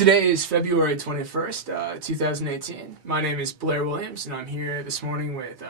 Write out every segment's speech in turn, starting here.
Today is February 21st, 2018. My name is Blair Williams, and I'm here this morning with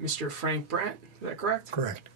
Mr. Frank Brandt. Is that correct? Correct.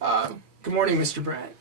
Good morning, Mr. Brandt.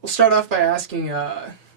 We'll start off by asking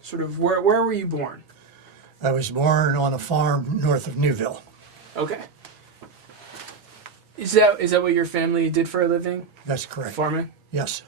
sort of where were you born? I was born on a farm north of Newville. Okay. Is that what your family did for a living? That's correct. Farming? Yes.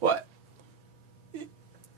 What?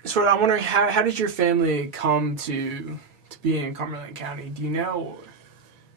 Sort of, I'm wondering, how did your family come to be in Cumberland County? Do you know?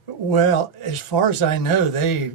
Well, as far as I know, a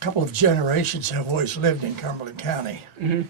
couple of generations have always lived in Cumberland County. Mm-hmm.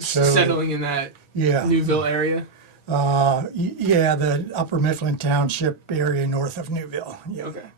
So, settling in that Newville area? Yeah, the Upper Mifflin Township area north of Newville. Yeah. Okay.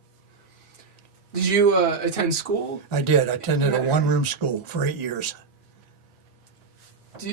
Did you attend school? I did. I attended a one-room school for 8 years.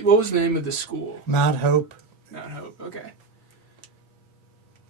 What was the name of the school? Mount Hope. Mount Hope, okay.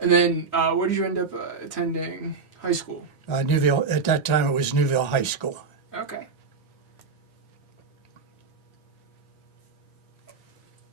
And then where did you end up attending high school? Newville. At that time, it was Newville High School. Okay.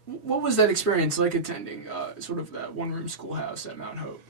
What was that experience like attending sort of that one-room schoolhouse at Mount Hope?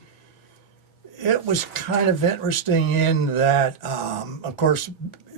It was kind of interesting in that, of course,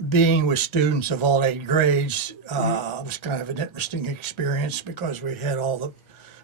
being with students of all 8 grades was kind of an interesting experience because we had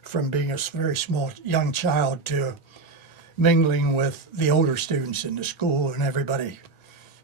from being a very small young child to mingling with the older students in the school, and everybody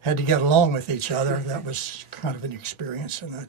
had to get along with each other. That was kind of an experience in that.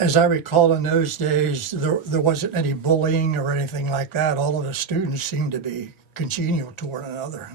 As I recall, in those days, there wasn't any bullying or anything like that. All of the students seemed to be congenial to one another.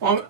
And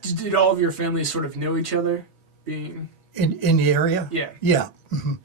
did all of your families sort of know each other? Being in the area? Yeah. Yeah. Mm-hmm.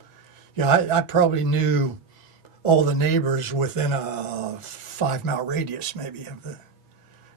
Yeah, I probably knew all the neighbors within a 5-mile radius, maybe.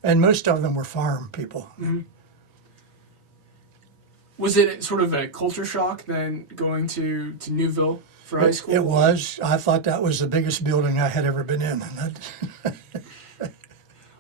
And most of them were farm people. Mm-hmm. Was it sort of a culture shock then going to Newville for high school? It was. I thought that was the biggest building I had ever been in.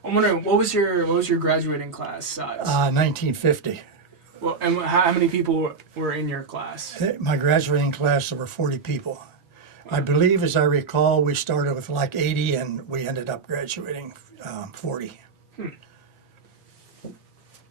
I'm wondering, what was your graduating class size? 1950. Well, and how many people were in your class? My graduating class, there were 40 people. I believe, as I recall, we started with like 80 and we ended up graduating 40.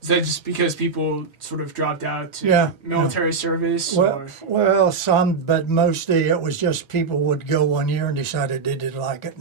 Is that just because people sort of dropped out to military service? Well, some, but mostly it was just people would go 1 year and decided they didn't like it.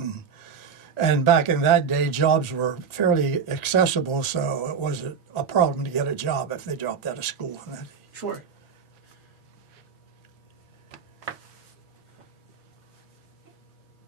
And back in that day, jobs were fairly accessible, so it wasn't a problem to get a job if they dropped out of school. Sure.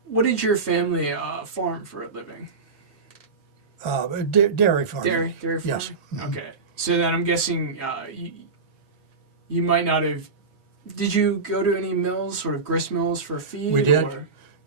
What did your family farm for a living? Dairy farming. Dairy farming? Yes. Okay. So then I'm guessing you might not have... Did you go to any mills, sort of grist mills for feed? We did.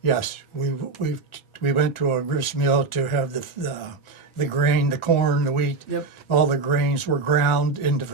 Yes. We went to a grist mill to have the grain, the corn, the wheat. Yep. All the grains were ground into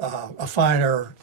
a finer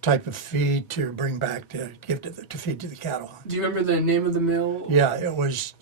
type of feed to bring back to feed to the cattle. Do you remember the name of the mill? Yeah, it was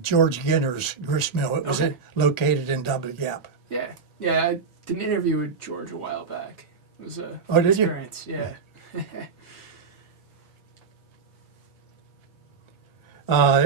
George Ginner's grist mill. It was located in Double Gap. Yeah, I did an interview with George a while back. It was a did experience. You? Yeah.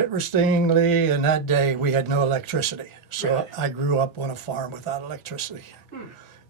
Interestingly, in that day, we had no electricity. So really? I grew up on a farm without electricity.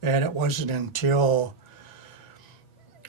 And it wasn't until,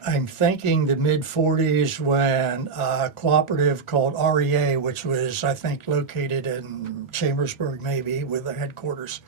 I'm thinking, the mid-40s when a cooperative called REA, which was, I think, located in Chambersburg, maybe, with the headquarters,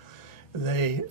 they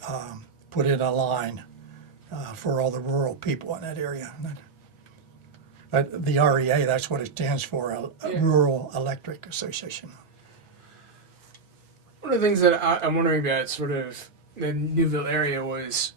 put in a line for all the rural people in that area. The REA, that's what it stands for, Rural Electric Association. One of the things that I'm wondering about sort of the Newville area was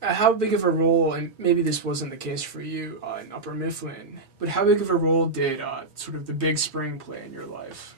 how big of a role, and maybe this wasn't the case for you in Upper Mifflin, but how big of a role did sort of the Big Spring play in your life?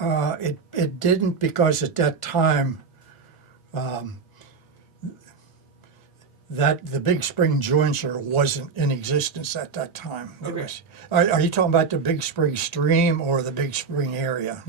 It didn't, because at that time, that the Big Spring jointure wasn't in existence at that time. Okay. Are you talking about the Big Spring stream or the Big Spring area?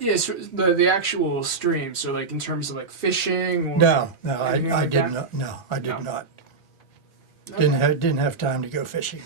Yes, the actual stream. So, like, in terms of like fishing. Or no, I like did not. No, I did not. Didn't have time to go fishing.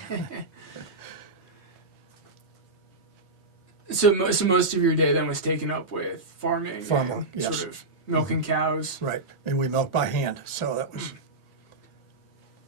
So most of your day then was taken up with farming, and yes. sort of milking cows. Right, and we milked by hand, so that was.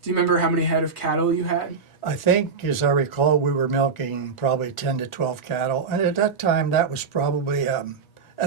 Do you remember how many head of cattle you had? I think, as I recall, we were milking probably 10 to 12 cattle, and at that time, that was probably a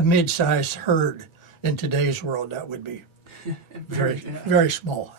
mid-sized herd. In today's world, that would be very small.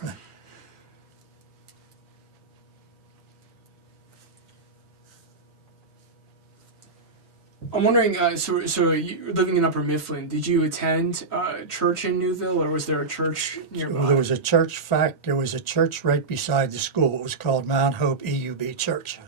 I'm wondering, so you're living in Upper Mifflin. Did you attend church in Newville, or was there a church nearby? Well, there was a church. There was a church right beside the school. It was called Mount Hope EUB Church,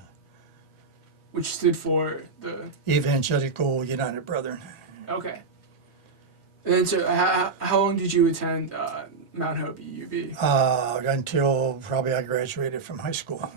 which stood for the Evangelical United Brethren. Okay. And then, so how long did you attend Mount Hope EUB? Until probably I graduated from high school.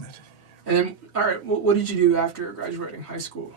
And then, all right, what did you do after graduating high school?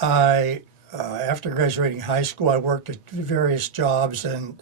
After graduating high school, I worked at various jobs, and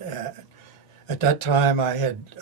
at that time, I had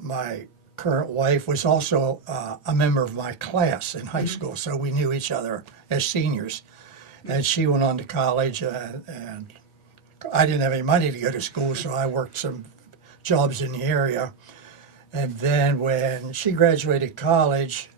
my current wife was also a member of my class in high school, so we knew each other as seniors. And she went on to college, and I didn't have any money to go to school, so I worked some jobs in the area. And then when she graduated college,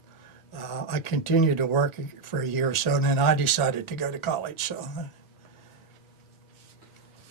I continued to work for a year or so, and then I decided to go to college. So,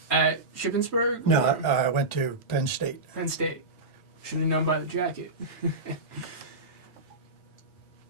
at Shippensburg? No, I went to Penn State. Penn State. Should have known by the jacket.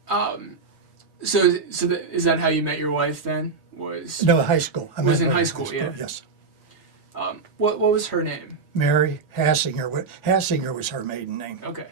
So is that how you met your wife then? No, high school. I was in high school, yeah. Yes. What was her name? Mary Hassinger. Hassinger was her maiden name. Okay.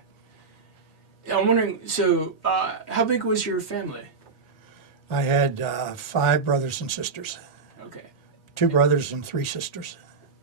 I'm wondering, so how big was your family? I had 5 brothers and sisters. Okay. 2 brothers and 3 sisters.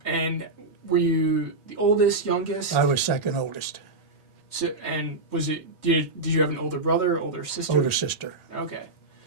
And were you the oldest, youngest? I was second oldest. So, and was it, did you have an older brother, older sister? Older sister. Okay.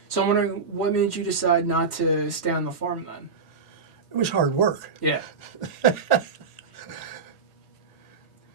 So I'm wondering, what made you decide not to stay on the farm then? It was hard work. Yeah.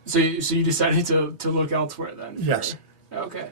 So you decided to look elsewhere then? Yes. Okay.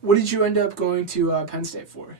What did you end up going to Penn State for?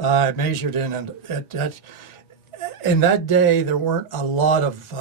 I majored in that day there weren't a lot of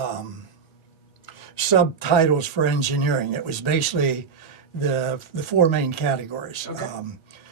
subtitles for engineering. It was basically the 4 main categories: Okay.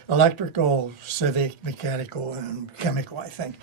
Electrical, civic, mechanical, and chemical, I think.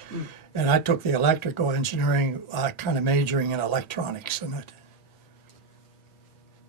And I took the electrical engineering, kind of majoring in electronics in it.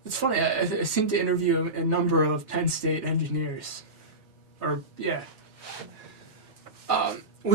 It's funny, I seem to interview a number of Penn State engineers. Was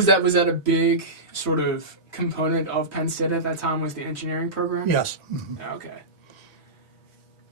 that a big sort of component of Penn State at that time, was the engineering program? Yes. Mm-hmm. Okay.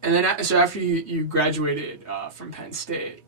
And then, so after you graduated from Penn State,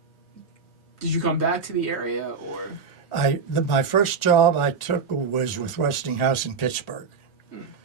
did you come back to the area, or? My first job I took was with Westinghouse in Pittsburgh.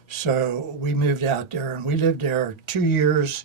So we moved out there, and we lived there 2 years.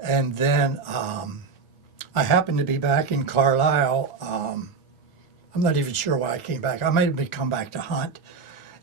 And then I happened to be back in Carlisle. I'm not even sure why I came back. I may have come back to hunt.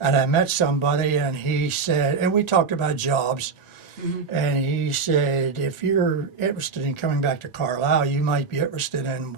And I met somebody, and he said, and we talked about jobs. Mm-hmm. And he said, if you're interested in coming back to Carlisle, you might be interested in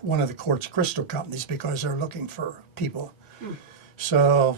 one of the quartz crystal companies, because they're looking for people. So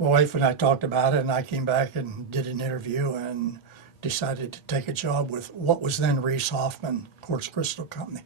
my wife and I talked about it, and I came back and did an interview and decided to take a job with what was then Reese Hoffman Quartz Crystal Company.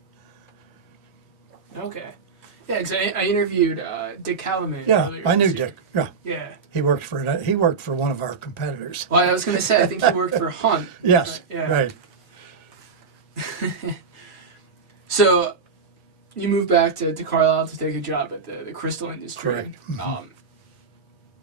Okay. Yeah, because I interviewed Dick Callaman. Yeah, earlier I knew this year. Dick. Yeah. Yeah. He worked for one of our competitors. Well, I was going to say, I think he worked for Hunt. Yes. Yeah. Right. So you moved back to Carlisle to take a job at the crystal industry. Correct. Mm-hmm.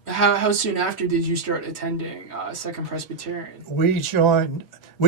How soon after did you start attending Second Presbyterian? We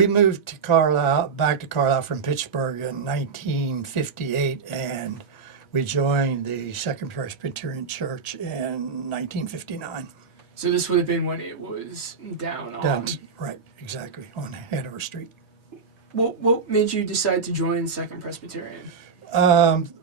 moved to Carlisle, back to Carlisle from Pittsburgh in 1958, and we joined the Second Presbyterian Church in 1959. So this would have been when it was down on... Right, exactly, on Hanover Street. What made you decide to join Second Presbyterian?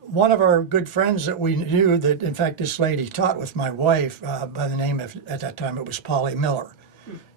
One of our good friends that we knew, that in fact this lady taught with my wife, by the name of, at that time it was Polly Miller.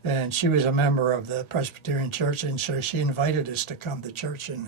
And she was a member of the Presbyterian Church, and so she invited us to come to church. And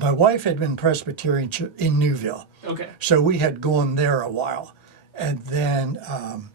my wife had been Presbyterian in Newville, Okay. so we had gone there a while. And then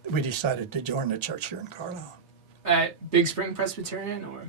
we decided to join the church here in Carlisle. At Big Spring Presbyterian, or?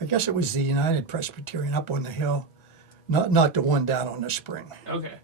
I guess it was the United Presbyterian up on the hill, not the one down on the spring. Okay.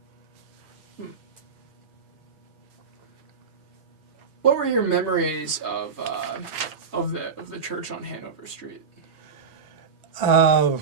What were your memories of the church on Hanover Street? I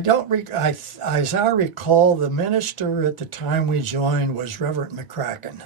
don't. As I recall, the minister at the time we joined was Reverend McCracken,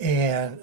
and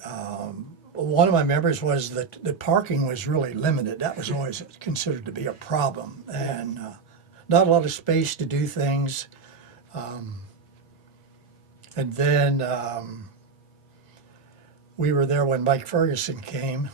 one of my memories was that the parking was really limited. That was always considered to be a problem, and not a lot of space to do things. And then we were there when Mike Ferguson came.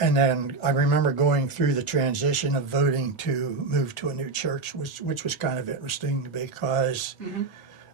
And then I remember going through the transition of voting to move to a new church, which was kind of interesting because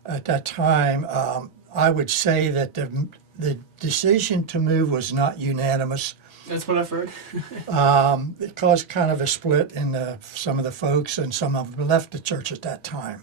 at that time, I would say that the decision to move was not unanimous. That's what I've heard. It caused kind of a split in some of the folks, and some of them left the church at that time.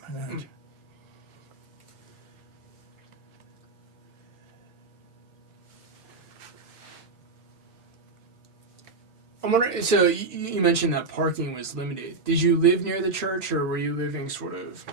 I'm wondering, so you mentioned that parking was limited. Did you live near the church, or were you living sort of?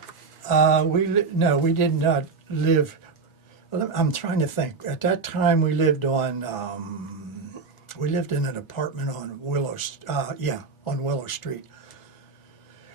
No, we did not live. I'm trying to think. At that time, we lived on. We lived in an apartment on Willow Street.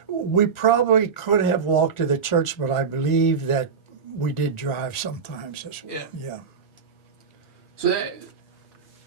We probably could have walked to the church, but I believe that we did drive sometimes as well. Yeah.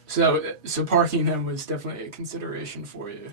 So parking then was definitely a consideration for you.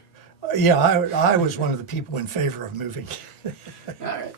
Yeah, I was one of the people in favor of moving. All right.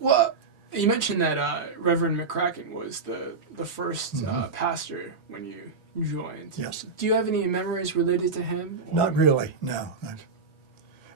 Well, you mentioned that Reverend McCracken was the first pastor when you joined. Yes. Do you have any memories related to him? Or? Not really, no.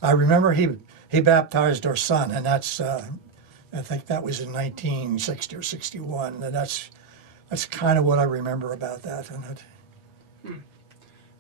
I remember he baptized our son, and that's I think that was in 1960 or 61, and that's kind of what I remember about that.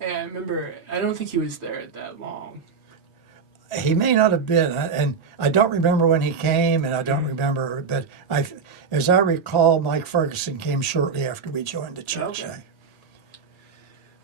Yeah, I remember. I don't think he was there that long. He may not have been, and I don't remember when he came, and I don't remember. But as I recall, Mike Ferguson came shortly after we joined the church. Okay.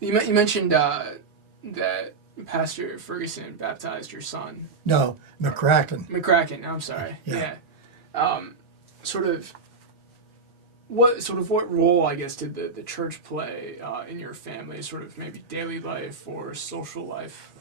You mentioned that Pastor Ferguson baptized your son. No, McCracken. I'm sorry. Yeah. What role, I guess, did the church play in your family? Sort of maybe daily life or social life.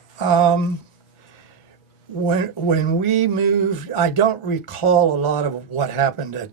When we moved, I don't recall a lot of what happened at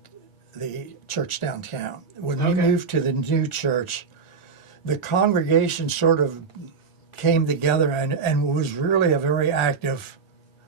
the church downtown. When we moved to the new church, the congregation sort of came together and was really a very active,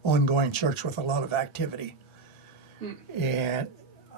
ongoing church with a lot of activity. And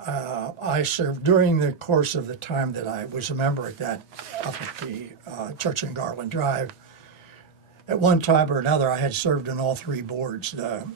I served during the course of the time that I was a member up at the church in Garland Drive. At one time or another, I had served on all three boards, the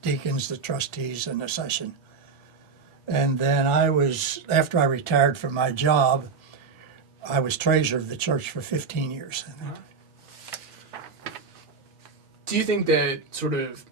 deacons, the trustees, and the session. And then after I retired from my job, I was treasurer of the church for 15 years. Do you think that sort of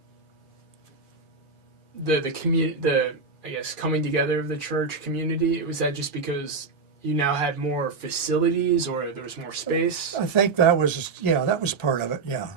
the I guess coming together of the church community, was that just because you now had more facilities or there was more space? I think that was part of it, yeah.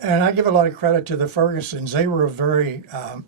And I give a lot of credit to the Fergusons. They were a very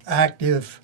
active,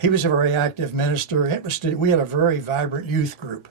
he was a very active minister. We had a very vibrant youth group.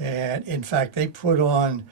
And in fact, they put on,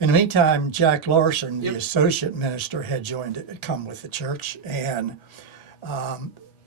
in the meantime, Jack Larson, the associate minister, had come with the church. And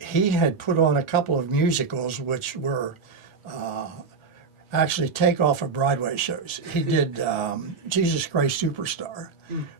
he had put on a couple of musicals which were actually takeoff of Broadway shows. He did Jesus Christ Superstar,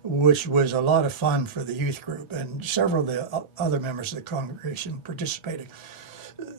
which was a lot of fun for the youth group, and several of the other members of the congregation participated.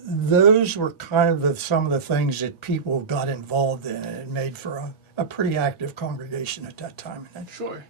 Those were kind of some of the things that people got involved in, and it made for a pretty active congregation at that time. Sure.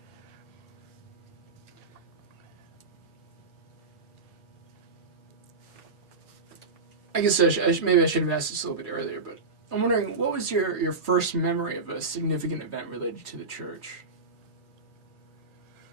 I guess maybe I should have asked this a little bit earlier, but I'm wondering, what was your first memory of a significant event related to the church?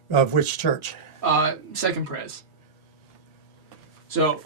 Of which church? Second Pres. So,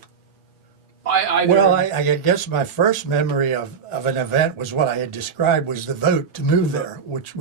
I Well, I guess my first memory of an event was what I had described was the vote to move there, which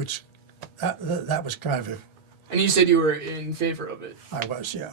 that was kind of And you said you were in favor of it. I was, yeah.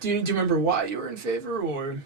Do you remember why you were in favor, or?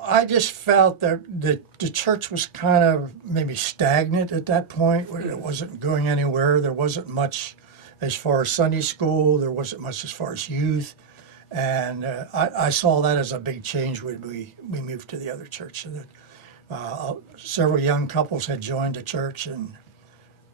I just felt that the church was kind of maybe stagnant at that point. It wasn't going anywhere. There wasn't much as far as Sunday school. There wasn't much as far as youth. And I saw that as a big change when we moved to the other church. And that, several young couples had joined the church, and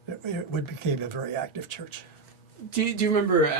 it became a very active church. Do you remember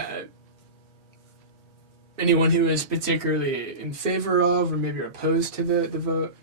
anyone who was particularly in favor of or maybe opposed to the vote?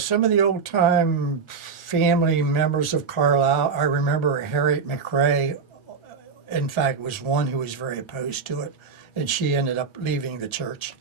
Some of the old-time family members of Carlisle, I remember Harriet McRae, in fact, was one who was very opposed to it, and she ended up leaving the church.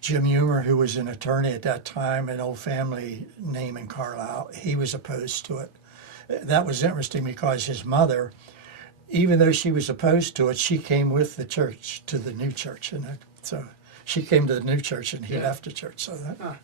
Jim Humer, who was an attorney at that time, an old family name in Carlisle, he was opposed to it. That was interesting because his mother, even though she was opposed to it, she came with the church to the new church, and so she came to the new church and he left the church. So that.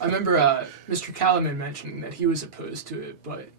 I remember Mr. Callman mentioning that he was opposed to it, but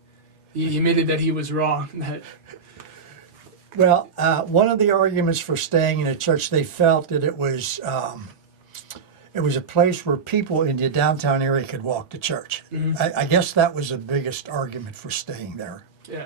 he admitted that he was wrong. Well, one of the arguments for staying in a church, they felt that it was a place where people in the downtown area could walk to church. Mm-hmm. I guess that was the biggest argument for staying there. Yeah.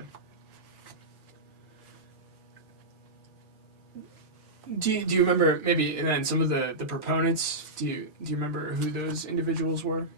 Do you remember maybe, and then some of the proponents? Do you remember who those individuals were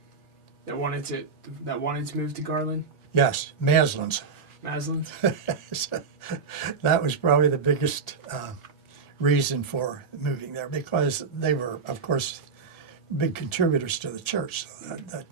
that wanted to move to Garland? Yes, Maslins. Maslins? That was probably the biggest reason for moving there, because they were, of course, big contributors to the church. So that.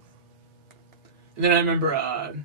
And then I remember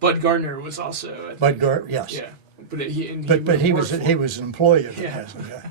Bud Gardner was also. Bud Gardner, yes. Yeah, but he was an employee of the Maslin. Yeah.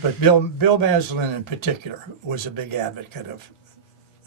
But Bill Maslin in particular was a big advocate of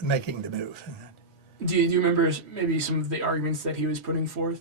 making the move. Do you remember maybe some of the arguments that he was putting forth?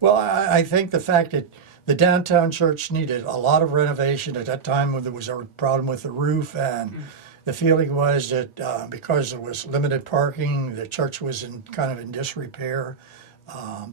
Well, I think the fact that the downtown church needed a lot of renovation at that time, when there was a problem with the roof, and the feeling was that because there was limited parking, the church was in disrepair.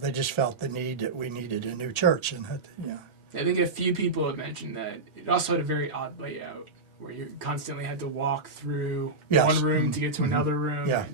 They just felt the need that we needed a new church, and I think a few people have mentioned that it also had a very odd layout, where you constantly had to walk through one room to get to another room. Yeah.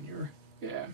And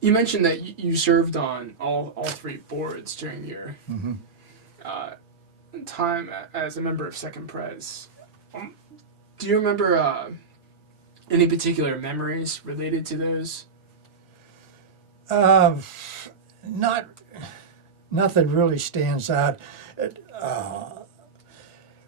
you mentioned that you served on all three boards during your time as a member of Second Pres. Do you remember any particular memories related to those? Nothing really stands out.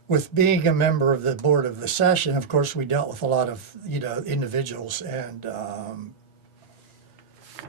With being a member of the board of the session, of course, we dealt with a lot of individuals, and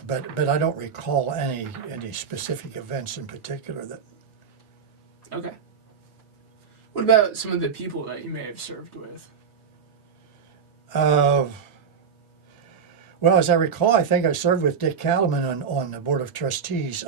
but I don't recall any specific events in particular that. Okay. What about some of the people that you may have served with? Well, as I recall, I think I served with Dick Cattleman on the Board of Trustees.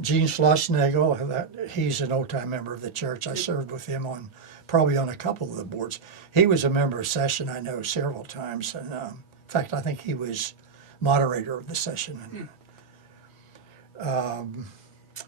Gene Schlossnagel, he's an old-time member of the church. I served with him probably on a couple of the boards. He was a member of session, I know, several times. And, in fact, I think he was moderator of the session. And,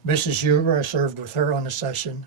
Mrs. Huber, I served with her on the session.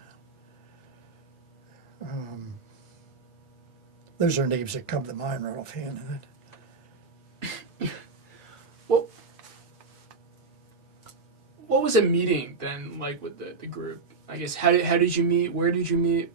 Those are names that come to mind right offhand. Well, what was a meeting then like with the group? I guess how did you meet? Where did you meet?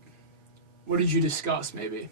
What did you discuss, maybe?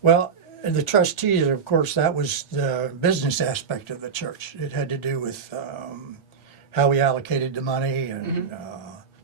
Well, the trustees, of course, that was the business aspect of the church. It had to do with how we allocated the money and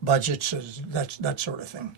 budgets, that sort of thing.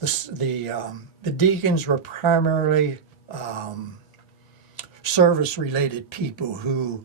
The deacons were primarily service-related people who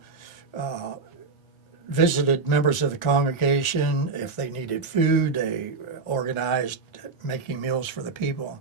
visited members of the congregation. If they needed food, they organized making meals for the people.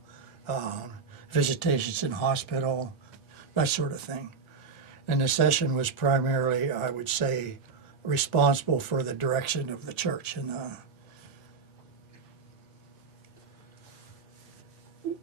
In visitations in hospital, that sort of thing. And the session was primarily, I would say, responsible for the direction of the church. And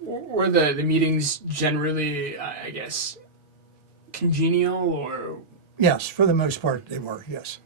were the meetings generally, I guess, congenial, or? yes, for the most part, they were. Yes.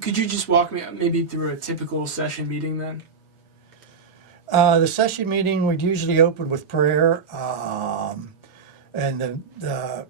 Could you just walk me maybe through a typical session meeting then? The session meeting would usually open with prayer, and the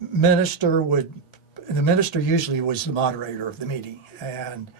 minister usually was the moderator of the meeting, and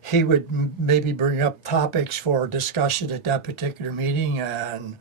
he would maybe bring up topics for discussion at that particular meeting, and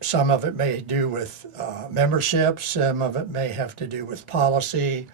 some of it may do with membership, some of it may have to do with policy,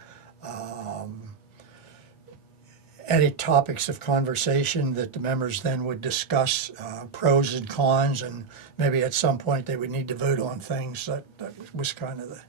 any topics of conversation that the members then would discuss, pros and cons, and maybe at some point they would need to vote on things. That was kind of the...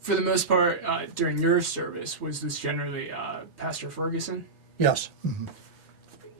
For the most part, during your service, was this generally Pastor Ferguson? Yes. Mm-hmm.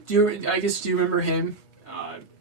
Do you remember him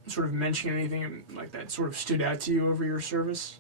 sort of mentioning anything like that sort of stood out to you over your service?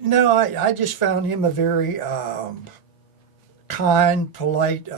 No, I just found him a very kind, polite,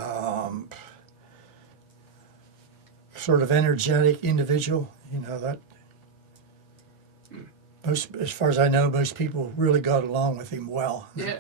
sort of energetic individual. You know, that most, as far as I know, most people really got along with him well. Yeah.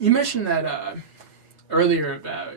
You mentioned that earlier about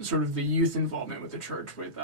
sort of the youth involvement with the church with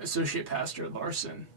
Associate Pastor Larson.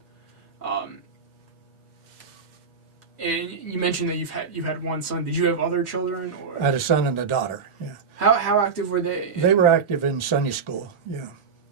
And you mentioned that you had one son. Did you have other children? Or I had a son and a daughter. Yeah. How active were they? They were active in Sunday school. Yeah.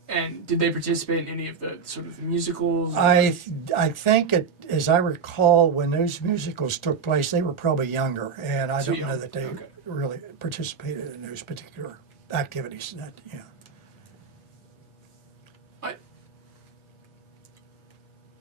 And did they participate in any of the sort of musicals? I think, as I recall, when those musicals took place, they were probably younger, and I don't know that they really participated in those particular activities. That yeah.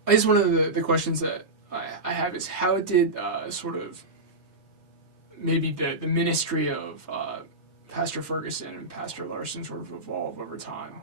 I guess one of the questions that I have is how did sort of maybe the ministry of Pastor Ferguson and Pastor Larson sort of evolve over time?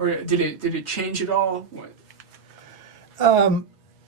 Or did it change at all? What?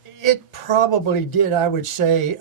It probably did, I would say.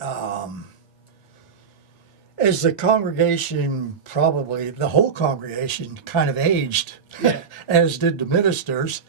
As the congregation, probably the whole congregation kind of aged, Yeah. as did the ministers.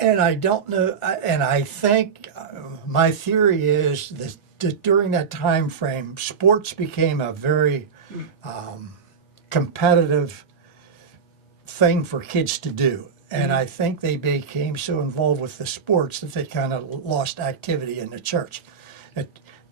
And I don't know, and I think my theory is that during that time frame, sports became a very competitive thing for kids to do. And I think they became so involved with the sports that they kind of lost activity in the church.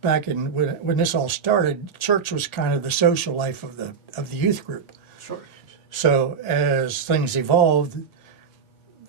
Back in when this all started, church was kind of the social life of the youth group. Sure. So as things evolved,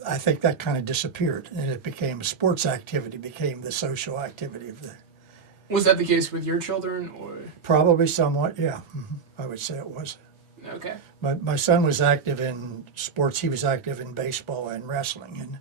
I think that kind of disappeared, and it became a sports activity, became the social activity of the... Was that the case with your children, or? Probably somewhat, yeah. Mm-hmm. I would say it was. Okay. My son was active in sports. He was active in baseball and wrestling,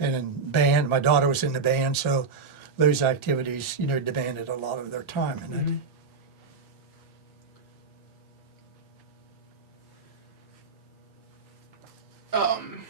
and in band. My daughter was in the band, so those activities, demanded a lot of their time. And Mm-hmm.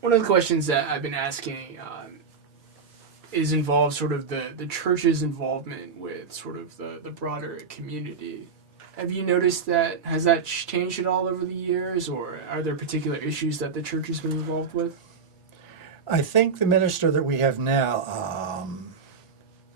One of the questions that I've been asking is involved sort of the church's involvement with sort of the broader community. Have you noticed that? Has that changed at all over the years, or are there particular issues that the church has been involved with? I think the minister that we have now,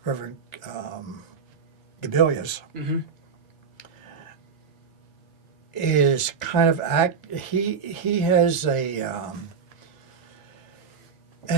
Reverend Gebelius, Mm-hmm. is kind of he has an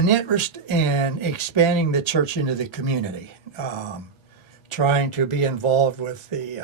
interest in expanding the church into the community, trying to be involved with the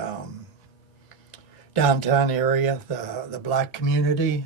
downtown area, the black community,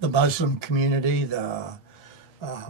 the Muslim community, the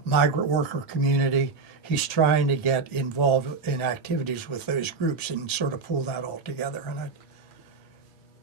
migrant worker community. He's trying to get involved in activities with those groups and sort of pull that all together. And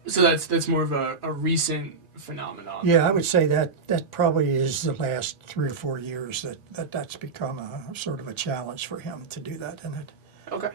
So that's more of a recent phenomenon. Yeah, I would say that probably is the last 3 or 4 years that's become a sort of a challenge for him to do that, isn't it? Okay.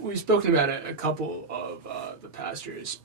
We've spoken about a couple of the pastors.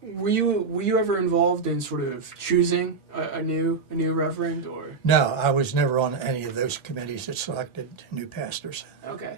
Were you ever involved in sort of choosing a new reverend, or? No, I was never on any of those committees that selected new pastors. Okay.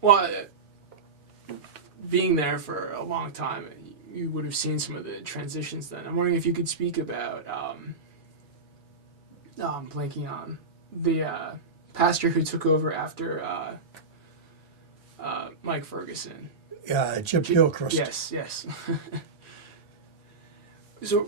Well, being there for a long time, you would have seen some of the transitions then. I'm wondering if you could speak about, I'm blanking on, the pastor who took over after Mike Ferguson. Jim Gilchrist. Yes. So,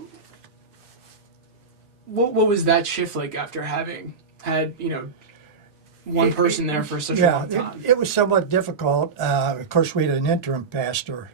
what was that shift like after having had, one person there for such a long time? It was somewhat difficult. Of course, we had an interim pastor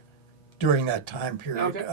during that time period. Okay.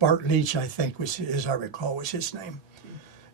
Bart Leach, I think, as I recall, was his name.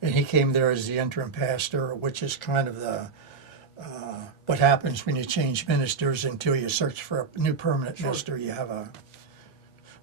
And he came there as the interim pastor, which is kind of what happens when you change ministers until you search for a new permanent minister. You have a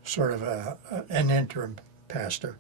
sort of an interim pastor.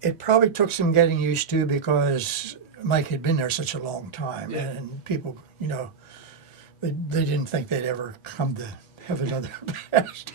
It probably took some getting used to because Mike had been there such a long time, and people, they didn't think they'd ever come to have another pastor.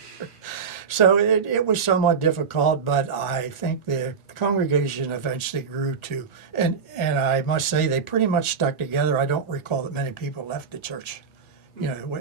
So it was somewhat difficult, but I think the congregation eventually grew to, and I must say they pretty much stuck together. I don't recall that many people left the church,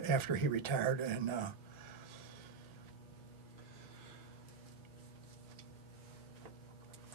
after he retired. And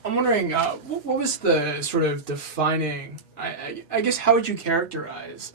I'm wondering, what was the sort of defining, I guess, how would you characterize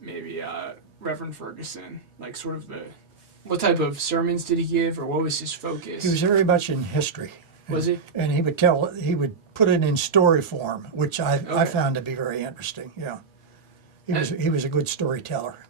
maybe Reverend Ferguson, like sort of what type of sermons did he give, or what was his focus? he was very much in history. Was he? And he would put it in story form, which I found to be very interesting. Yeah, he was a good storyteller.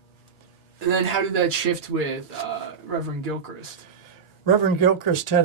And then how did that shift with Reverend Gilchrist? Reverend Gilchrist he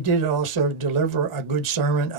did also deliver a good sermon.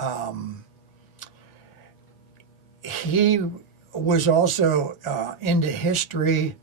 He was also into history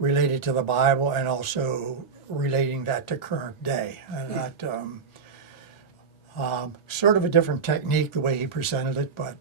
related to the Bible, and also relating that to current day. And that sort of a different technique, the way he presented it, but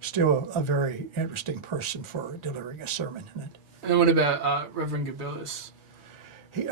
still a very interesting person for delivering a sermon in it. And then what about Reverend Gabilis?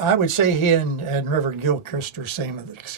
I would say he and Reverend Gilchrist are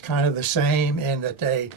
kind of the same in that they,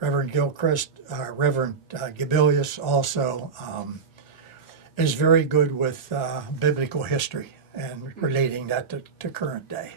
Reverend Gilchrist, Reverend Gabilius also is very good with biblical history and relating that to current day.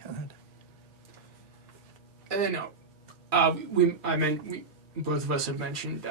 And then both of us have mentioned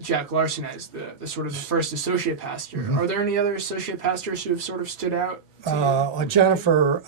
Jack Larson as the sort of the first associate pastor. Mm-hmm. Are there any other associate pastors who have sort of stood out? Jennifer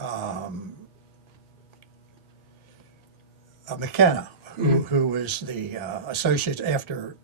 McKenna, who was the associate after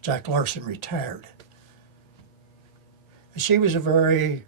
Jack Larson retired. She was a very,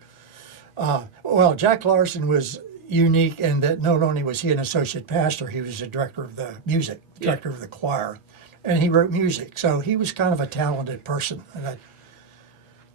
Jack Larson was unique in that not only was he an associate pastor, he was the director of the music, director of the choir, and he wrote music. So he was kind of a talented person.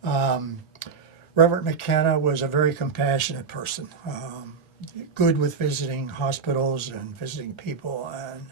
And Reverend McKenna was a very compassionate person, good with visiting hospitals and visiting people, and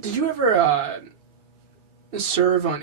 Did you ever serve on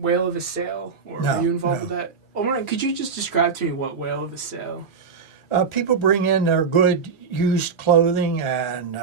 Whale of a Sail, or were you involved with that? Could you just describe to me what Whale of a Sail? People bring in their good used clothing, and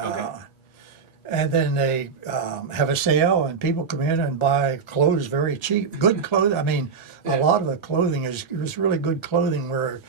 then they have a sale, and people come in and buy clothes very cheap. Good clothing. I mean, a lot of the clothing was really good clothing where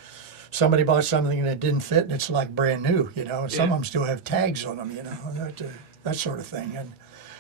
somebody bought something and it didn't fit, and it's like brand new. Some of them still have tags on them. That sort of thing. And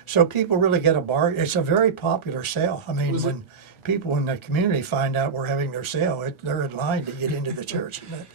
so people really get a bargain. It's a very popular sale. I mean, when people in the community find out we're having their sale, they're in line to get into the church. But,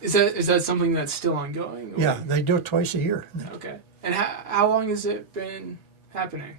Is that something that's still ongoing? Or? Yeah, they do it twice a year. Okay. And how long has it been happening?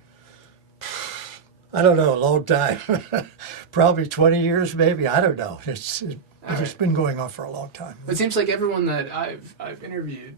I don't know, a long time. Probably 20 years, maybe. I don't know. It's been going on for a long time. It seems like everyone that I've interviewed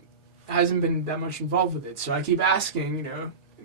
hasn't been that much involved with it, so I keep asking,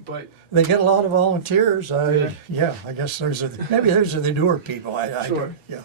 but They get a lot of volunteers. Yeah. I guess maybe those are the newer people. I Sure. don't, yeah.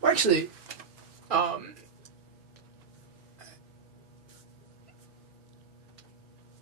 Well, actually, I'm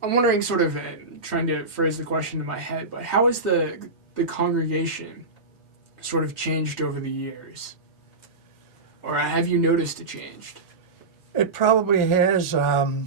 wondering, sort of, trying to phrase the question in my head, but how has the congregation sort of changed over the years? Or have you noticed it changed? It probably has, and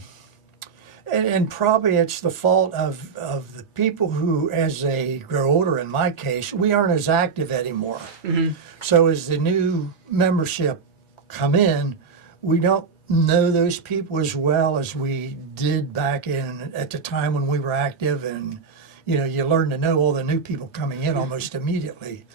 probably it's the fault of the people who, as they grow older, in my case, we aren't as active anymore. Mm-hmm. So as the new membership come in, we don't know those people as well as we did back at the time when we were active, and you learn to know all the new people coming in almost immediately,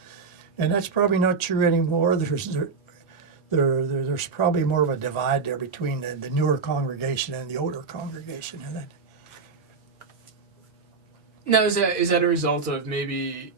and that's probably not true anymore. There's probably more of a divide there between the newer congregation and the older congregation, and that. Now, is that a result of maybe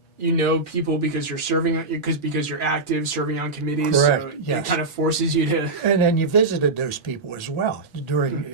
people because you're serving, because you're active, serving on committees? Correct. So Yes. It kind of forces you to. And then you visited those people as well during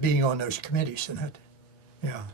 being on those committees, and that. Yeah.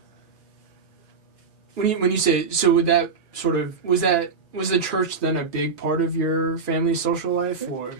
When you say, so, would that sort of was the church then a big part of your family's social life, or?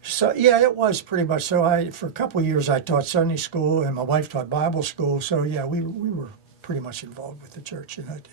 So yeah, it was pretty much. So for a couple of years I taught Sunday school, and my wife taught Bible school. So yeah, we were pretty much involved with the church, and that.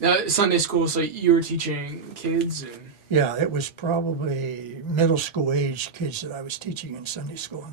Now, Sunday school, so you were teaching kids, and Yeah, it was probably middle school age kids that I was teaching in Sunday school.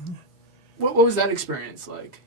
what was that experience like?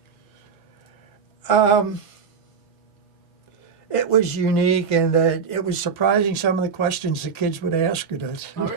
It was unique, and it was surprising some of the questions the kids would ask us. Oh,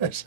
really?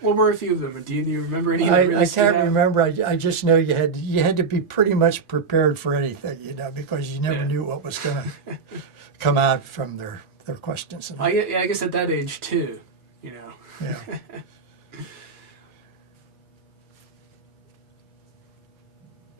What were a few of them? Do you remember any? That really I stood can't out? remember. I just know you had to be pretty much prepared for anything, because you never Yeah. knew what was going to come out from their questions. I guess at that age too, Yeah.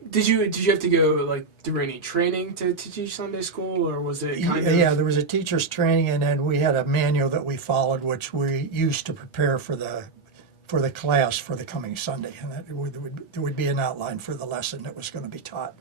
Did you have to go through any training to teach Sunday school, or was it kind of? Yeah, there was a teacher's training, and then we had a manual that we followed, which we used to prepare for the class for the coming Sunday, and that there would be an outline for the lesson that was going to be taught.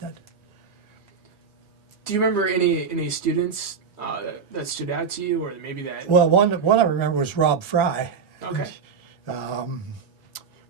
Do you remember any students that stood out to you, or maybe that? Well, one I remember was Rob Fry. Okay.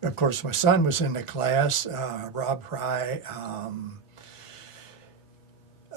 Of course, my son was in the class. Rob Fry.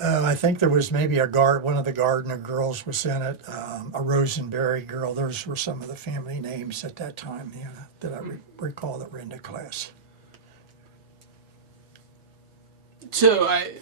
I think there was maybe one of the Gardner girls was in it. A Rosenberry girl. Those were some of the family names at that time, that I recall that were in the class. So I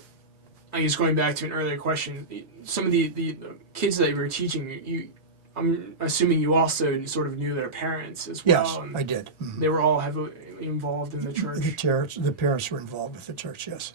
guess going back to an earlier question, some of the kids that you were teaching, I'm assuming you also sort of knew their parents as well. Yes, I did. Mm-hmm. They were all heavily involved in the church. The parents were involved with the church, yes.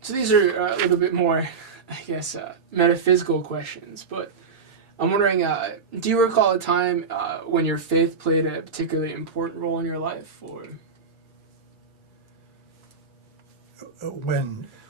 So these are a little bit more, I guess, metaphysical questions. But I'm wondering, do you recall a time when your faith played a particularly important role in your life, or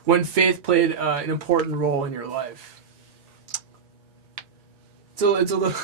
when faith played an important role in your life? It's a little.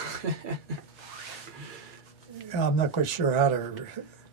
I'm not quite sure how to.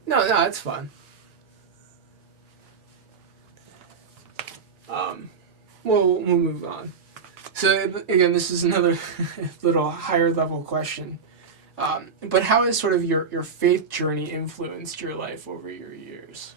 No, it's fine. We'll move on. So again, this is another little higher level question. But how has sort of your faith journey influenced your life over your years?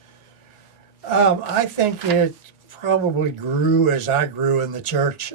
I think it probably grew as I grew in the church.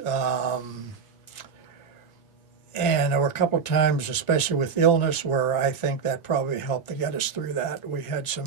And there were a couple of times, especially with illness, where I think that probably helped to get us through that. We had some,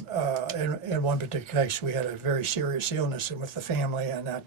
in one particular case, we had a very serious illness with the family, and that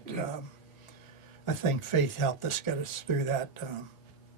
I think faith helped us get us through that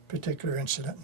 particular incident.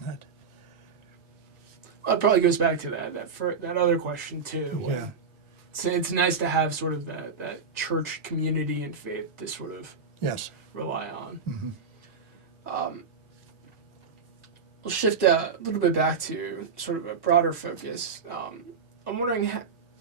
Well, it probably goes back to that other question too. Yeah. So it's nice to have sort of that church community and faith to sort of Yes. rely on. Mm-hmm. We'll shift a little bit back to sort of a broader focus. I'm wondering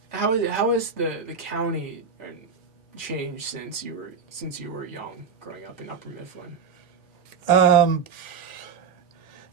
how has the county changed since you were young, growing up in Upper Mifflin?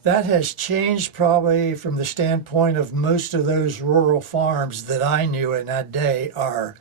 That has changed probably from the standpoint of most of those rural farms that I knew in that day are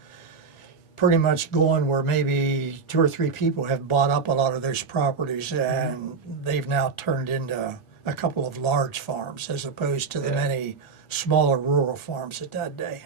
pretty much going where maybe 2 or 3 people have bought up a lot of those properties, and they've now turned into a couple of large farms as opposed to the many smaller rural farms at that day.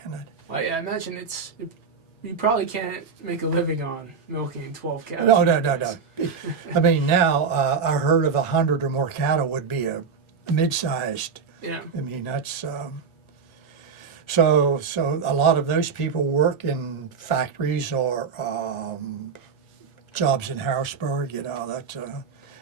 Well, yeah, I imagine you probably can't make a living on milking 12 cows. No. I mean, now a herd of 100 or more cattle would be a mid-sized. Yeah. I mean, that's so a lot of those people work in factories or jobs in Harrisburg. You know, that's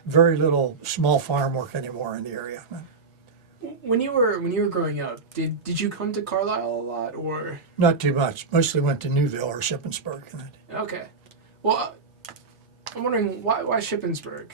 very little small farm work anymore in the area. When you were growing up, did you come to Carlisle a lot, or? Not too much. Mostly went to Newville or Shippensburg. Okay. Well, I'm wondering why Shippensburg?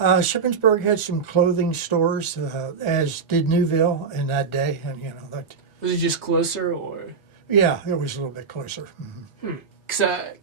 Shippensburg had some clothing stores, as did Newville in that day, and you know that. Was it just closer, or? Yeah, it was a little bit closer. Mm-hmm. Because I've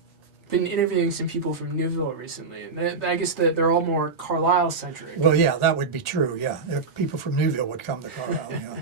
been interviewing some people from Newville recently, and I guess that they're all more Carlisle centric. Well, yeah, that would be true. Yeah, if people from Newville would come to Carlisle. Yeah.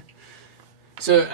So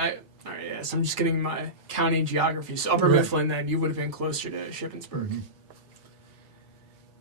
so I'm just getting my county geography. So Upper Mifflin, then you would have been closer to Shippensburg. Mm-hmm.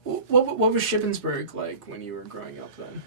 What was Shippensburg like when you were growing up then?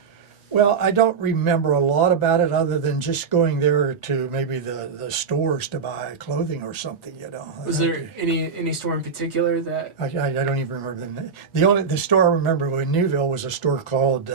Well, I don't remember a lot about it other than just going there to maybe the stores to buy clothing or something, you know. Was there any store in particular that? I don't even remember them. The store I remember in Newville was a store called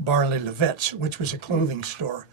Barley Levette's, which was a clothing store,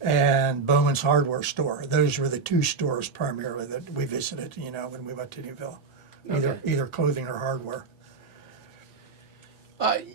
and Bowman's Hardware store. Those were the 2 stores primarily that we visited, you know, when we went to Newville, either clothing or hardware.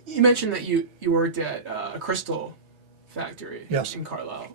You mentioned that you worked at a crystal factory in Carlisle.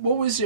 What was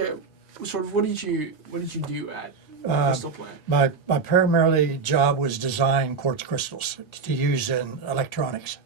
what did you do at the crystal plant? My primary job was design quartz crystals to use in electronics.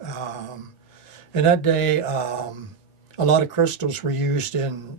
In that day, a lot of crystals were used in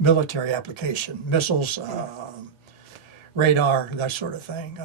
military application, missiles, radar, that sort of thing.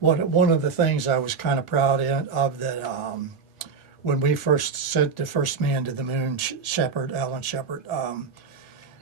One of the things I was kind of proud of that when we first sent the first man to the moon, Alan Shepard,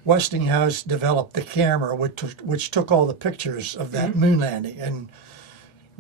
Westinghouse developed the camera which took all the pictures of that moon landing, and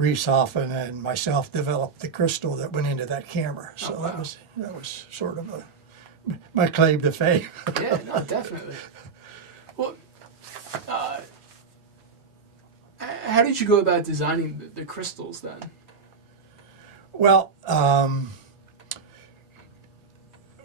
Rieshofen and myself developed the crystal that went into that camera. So that was sort of my claim to fame. Yeah, no, definitely. Well, how did you go about designing the crystals then? Well,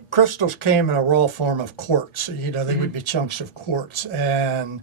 crystals came in a raw form of quartz. You know, they would be chunks of quartz, and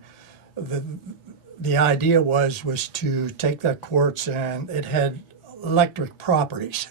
the idea was to take that quartz, and it had electric properties,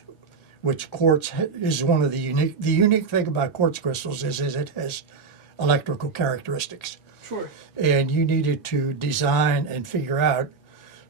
which quartz is one of the unique thing about quartz crystals is it has electrical characteristics. Sure. And you needed to design and figure out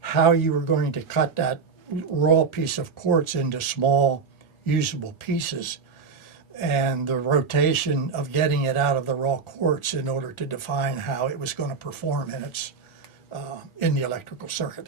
how you were going to cut that raw piece of quartz into small, usable pieces, and the rotation of getting it out of the raw quartz in order to define how it was going to perform in the electrical circuit.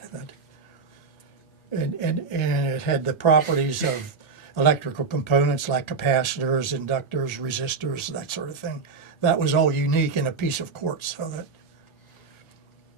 And it had the properties of electrical components like capacitors, inductors, resistors, that sort of thing. That was all unique in a piece of quartz.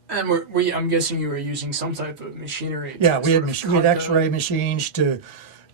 And I'm guessing you were using some type of machinery. Yeah, we had X-ray machines to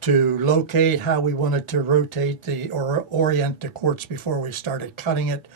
locate how we wanted to rotate or orient the quartz before we started cutting it.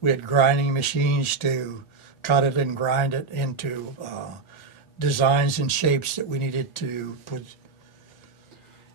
We had grinding machines to cut it and grind it into designs and shapes that we needed to put.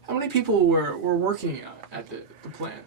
How many people were working at the plant?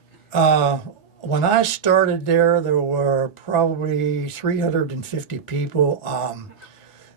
When I started there were probably 350 people.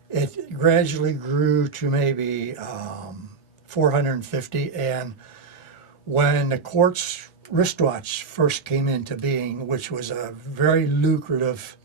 It gradually grew to maybe 450, and when the quartz wristwatch first came into being, which was a very lucrative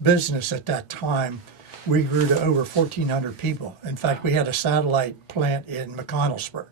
business at that time, we grew to over 1,400 people. In fact, we had a satellite plant in McConnellsburg.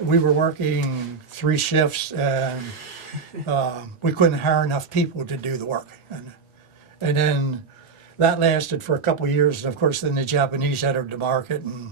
We were working 3 shifts, and we couldn't hire enough people to do the work. And then that lasted for a couple of years, and of course then the Japanese entered the market, and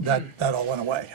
that all went away.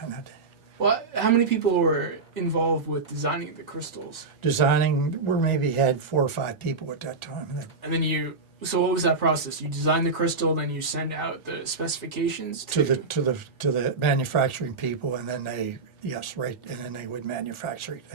Well, how many people were involved with designing the crystals? Designing, we maybe had 4 or 5 people at that time. And then so what was that process? You design the crystal, then you send out the specifications to the manufacturing people, and then and then they would manufacture it.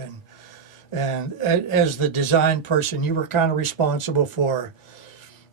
And as the design person, you were kind of responsible for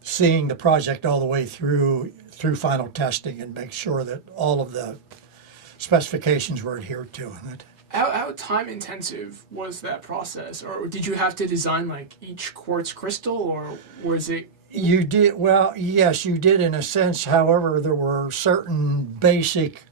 seeing the project all the way through final testing and make sure that all of the specifications were adhered to. How time intensive was that process? Or did you have to design like each quartz crystal, or was it? You did, well, yes, you did in a sense. However, there were certain basic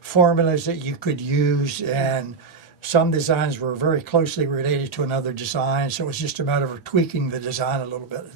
formulas that you could use, and some designs were very closely related to another design, so it was just a matter of tweaking the design a little bit.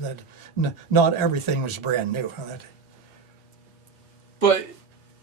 Not everything was brand new. But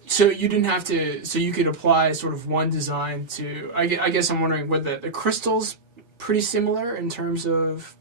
so you didn't have to. So you could apply sort of one design to. I guess I'm wondering, were the crystals pretty similar in terms of?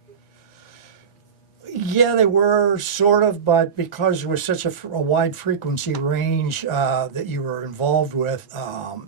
Yeah, they were sort of, but because it was such a wide frequency range that you were involved with,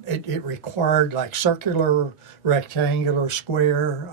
it required like circular, rectangular, square.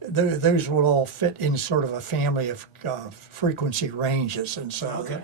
Those would all fit in sort of a family of frequency ranges, and so. Okay.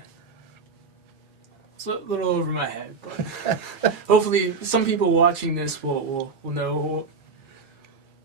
It's a little over my head, but hopefully some people watching this will know.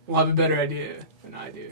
Will have a better idea than I do.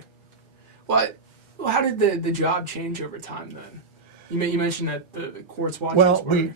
Well, how did the job change over time then? You mentioned that the quartz watches Well, were...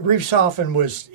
Reefshoffen was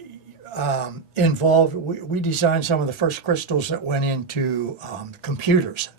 involved. We designed some of the first crystals that went into computers.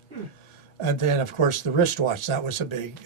And then, of course, the wristwatch, that was a big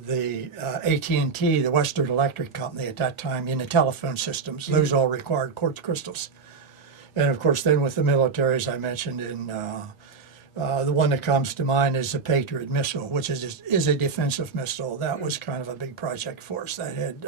the AT&T, the Western Electric Company at that time, in the telephone systems, those all required quartz crystals. And of course, then with the military, as I mentioned, the one that comes to mind is the Patriot missile, which is a defensive missile. That was kind of a big project for us. That had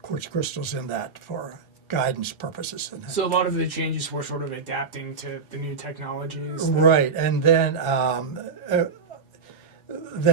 quartz crystals in that for guidance purposes. So a lot of the changes were sort of adapting to the new technologies. Right, and then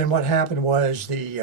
what happened was they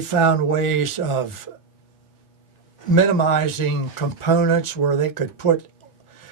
found ways of minimizing components where they could put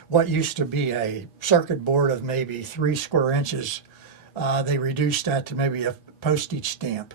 what used to be a circuit board of maybe 3 square inches. They reduced that to maybe a postage stamp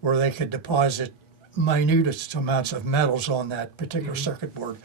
where they could deposit minutest amounts of metals on that particular circuit board.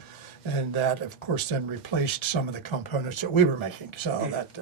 And that, of course, then replaced some of the components that we were making. So that...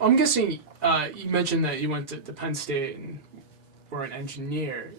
I'm guessing you mentioned that you went to Penn State and were an engineer.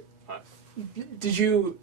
Did you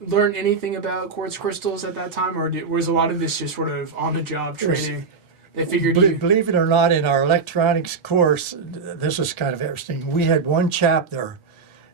learn anything about quartz crystals at that time, or was a lot of this just sort of on-the-job training? They figured believe it or not, in our electronics course, this is kind of interesting. We had one chapter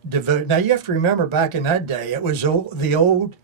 devoted. Now you have to remember, back in that day, it was the old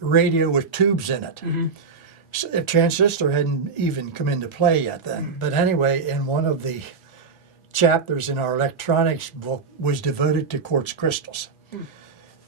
radio with tubes in it. Mm-hmm. A transistor hadn't even come into play yet then. But anyway, in one of the chapters in our electronics book was devoted to quartz crystals.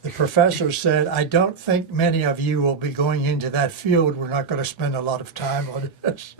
The professor said, I don't think many of you will be going into that field. We're not going to spend a lot of time on this.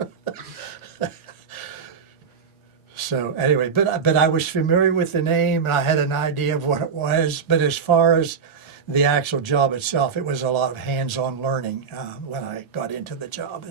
So anyway, but I was familiar with the name, and I had an idea of what it was. But as far as the actual job itself, it was a lot of hands-on learning when I got into the job.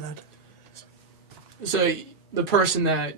So the person that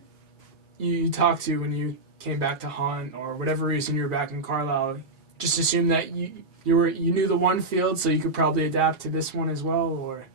you talked to when you came back to Hunt, or whatever reason you were back in Carlisle, just assumed that you knew the one field, so you could probably adapt to this one as well, or?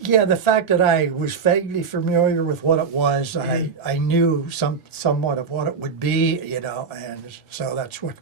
Yeah, the fact that I was vaguely familiar with what it was, I knew somewhat of what it would be, and so that's what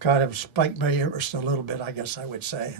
kind of spiked my interest a little bit, I guess I would say.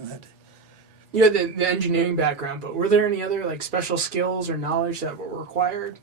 You had the engineering background, but were there any other like special skills or knowledge that were required,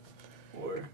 or?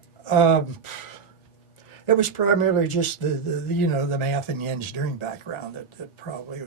It was primarily just the math and the engineering background that probably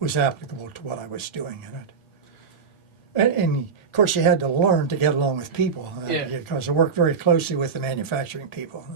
was applicable to what I was doing in it. And of course, you had to learn to get along with people, because I worked very closely with the manufacturing people.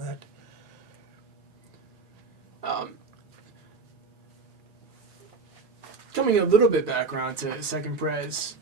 Coming a little bit back around to Second Pres,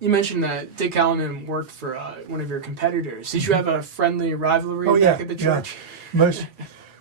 you mentioned that Dick Allen worked for one of your competitors. Did you have a friendly rivalry back at the church? Yeah.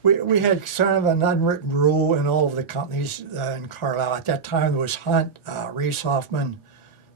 We had sort of an unwritten rule in all of the companies in Carlisle. At that time, there was Hunt, Reese Hoffman,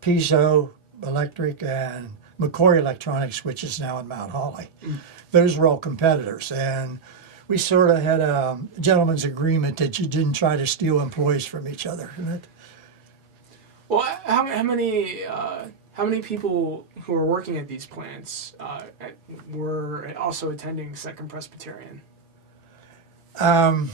Pizzo Electric, and McCoy Electronics, which is now in Mount Holly. Those were all competitors, and we sort of had a gentleman's agreement that you didn't try to steal employees from each other. Well, how many people who are working at these plants were also attending Second Presbyterian? I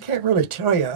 can't really tell you.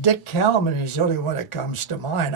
Dick Callman is the only one that comes to mind.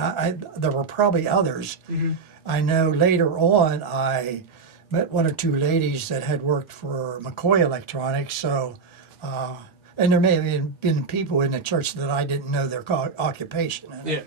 There were probably others. Mm-hmm. I know later on I met one or two ladies that had worked for McCoy Electronics. So, and there may have been people in the church that I didn't know their occupation. Yeah.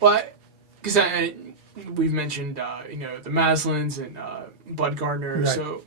Well, because we've mentioned the Maslins and Bud Gardner. Right. So,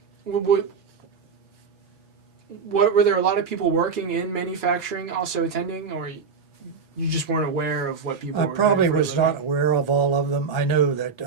what were there a lot of people working in manufacturing also attending, or you just weren't aware of what people I were probably doing for a was living? not aware of all of them. I know that,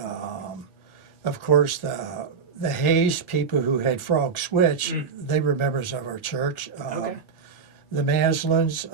of course, the Hayes people who had Frog Switch, they were members of our church. Okay. The Maslins,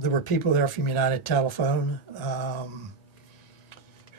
there were people there from United Telephone.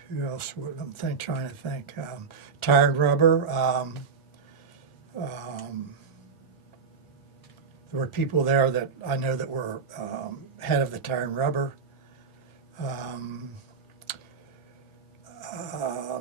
Who else? I'm trying to think. Tire and Rubber. There were people there that I know that were head of the Tire and Rubber.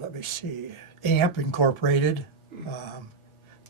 Let me see. AMP Incorporated.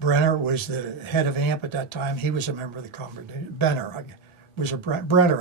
Brenner was the head of AMP at that time. He was a member of the congregation. Brenner, I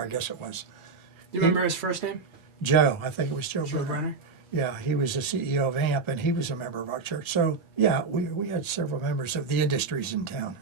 guess it was. Do you remember his first name? Joe, I think it was Joe Joe Brenner. Yeah, he was the CEO of AMP, and he was a member of our church. So, yeah, we had several members of the industries in town.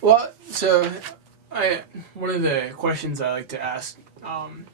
Well, so one of the questions I like to ask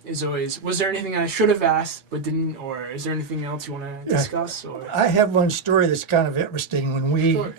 is always, was there anything I should have asked but didn't, or is there anything else you want to discuss? Or I have one story that's kind of interesting. When we, Sure.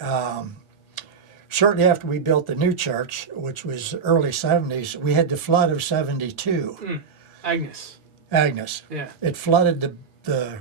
Shortly after we built the new church, which was early 70s, we had the flood of 72. Agnes. Agnes. Yeah. It flooded the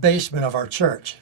basement of our church.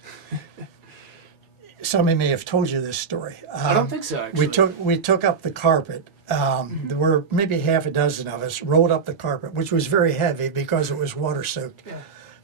Somebody may have told you this story. I don't think so, actually. We took up the carpet. There were maybe half a dozen of us, rolled up the carpet, which was very heavy because it was water soaked. Yeah.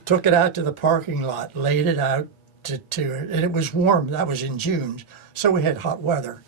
Took it out to the parking lot, laid it out and it was warm. That was in June, so we had hot weather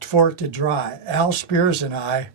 for it to dry. Al Spears and I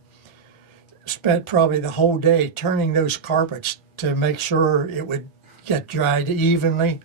spent probably the whole day turning those carpets to make sure it would get dried evenly.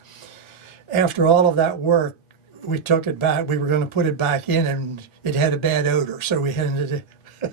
After all of that work, we took it back. We were going to put it back in, and it had a bad odor, so we had to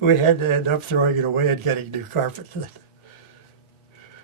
end up throwing it away and getting new carpet. And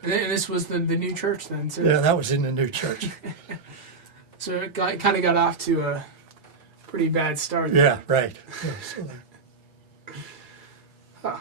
this was the new church then, too. Yeah, that was in the new church. So it kind of got off to a pretty bad start. Yeah, right. Yeah, so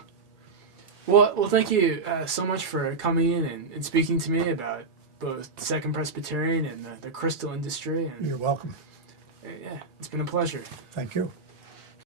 Well, thank you so much for coming in and speaking to me about both Second Presbyterian and the crystal industry. And you're welcome. yeah, it's been a pleasure. Thank you.